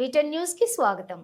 వీటెన్ news కి స్వాగతం.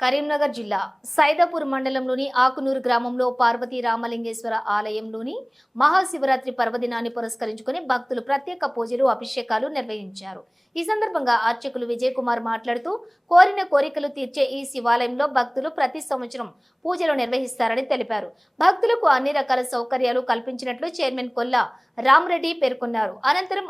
కరీంనగర్ జిల్లా సైదాపూర్ మండలంలోని ఆకునూరు గ్రామంలో పార్వతీ రామలింగేశ్వర ఆలయంలోని మహాశివరాత్రి పర్వదినాన్ని పురస్కరించుకుని భక్తులు ప్రత్యేక పూజలు అభిషేకాలు నిర్వహించారు. ఈ సందర్భంగా అర్చకులు విజయ్ కుమార్ మాట్లాడుతూ కోరిన కోరికలు తీర్చే ఈ శివాలయంలో భక్తులు ప్రతి సంవత్సరం పూజలు నిర్వహిస్తారని తెలిపారు. భక్తులకు అన్ని రకాల సౌకర్యాలు కల్పించినట్లు చైర్మన్ కొల్లా రామరెడ్డి పేర్కొన్నారు. అనంతరం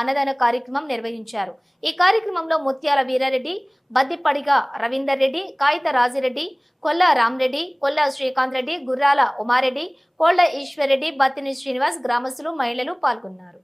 అన్నదాన కార్యక్రమం నిర్వహించారు. ఈ కార్యక్రమంలో ముత్యాల వీరారెడ్డి, బద్దిపడిగా రవీందర్ రెడ్డి, కాయిత రాజిరెడ్డి, కొల్లా రామరెడ్డి, కొల్లా శ్రీకాంత్ రెడ్డి, గుర్రాల ఉమారెడ్డి, కోళ్ల ఈశ్వర్ రెడ్డి, బత్తిని శ్రీనివాస్, గ్రామస్తులు, మహిళలు పాల్గొన్నారు.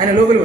ఆయన లోపలి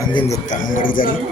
అందింది అంగడికి జరిగి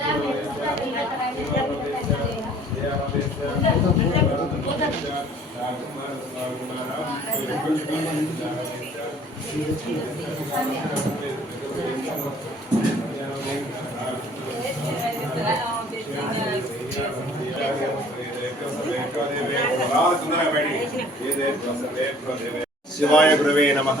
శివాయ గురవే నమః.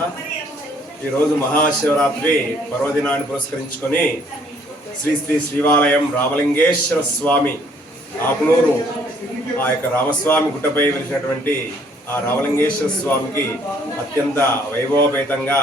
ఈరోజు మహాశివరాత్రి పర్వదినాన్ని పురస్కరించుకొని శ్రీ శ్రీ శ్రీవాలయం రామలింగేశ్వర స్వామి ఆకునూరు ఆ యొక్క రామస్వామి గుట్టపై వెలిసినటువంటి ఆ రామలింగేశ్వర స్వామికి అత్యంత వైభవపేతంగా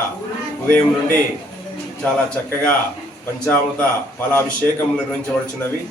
ఉదయం నుండి చాలా చక్కగా పంచామృత ఫలాభిషేకం నిర్వహించబడుచున్నవి.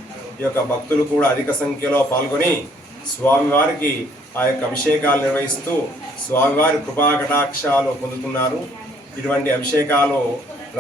ఈ యొక్క భక్తులు కూడా అధిక సంఖ్యలో పాల్గొని స్వామివారికి ఆ యొక్క అభిషేకాలు నిర్వహిస్తూ స్వామివారి కృపా కటాక్షాలు పొందుతున్నారు. ఇటువంటి అభిషేకాలు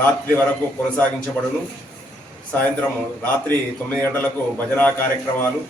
రాత్రి వరకు కొనసాగించబడును. సాయంత్రం రాత్రి 9 గంటలకు భజనా కార్యక్రమాలు,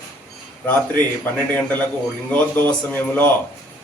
రాత్రి 12 గంటలకు లింగోద్భవ సమయంలో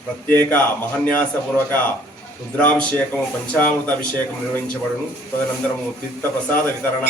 ప్రత్యేక మహాన్యాసపూర్వక రుద్రాభిషేకం, పంచామృత అభిషేకం నిర్వహించబడును. తదనంతరము తీర్థ ప్రసాద వితరణ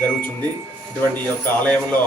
జరుగుతుంది. ఇటువంటి యొక్క ఆలయంలో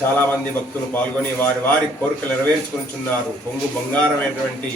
చాలామంది భక్తులు పాల్గొని వారి వారి కోరికలు నెరవేర్చుకుంటున్నారు. పొంగు బంగారమైనటువంటి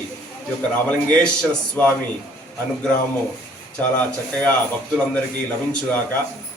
ఈ యొక్క రామలింగేశ్వర స్వామి అనుగ్రహము చాలా చక్కగా భక్తులందరికీ లభించుగాక.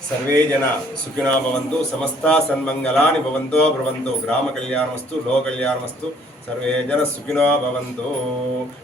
సర్వే జన సుఖినో భవంతు, సమస్త సన్మంగళాని భవంతో భ్రవంతు, గ్రామ కళ్యాణమస్తు, లో కళ్యాణమస్తు, సర్వే జన సుఖినో భవంతు.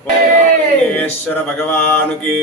రామలింగేశ్వర భగవానుకి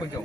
కొంచెం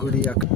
గుడి అక్కడ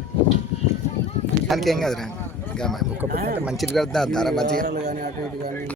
దానికి ఏం కదరా ఇంకా ఒక్కొక్కటి మంచిది కడతా ధర మంచిగా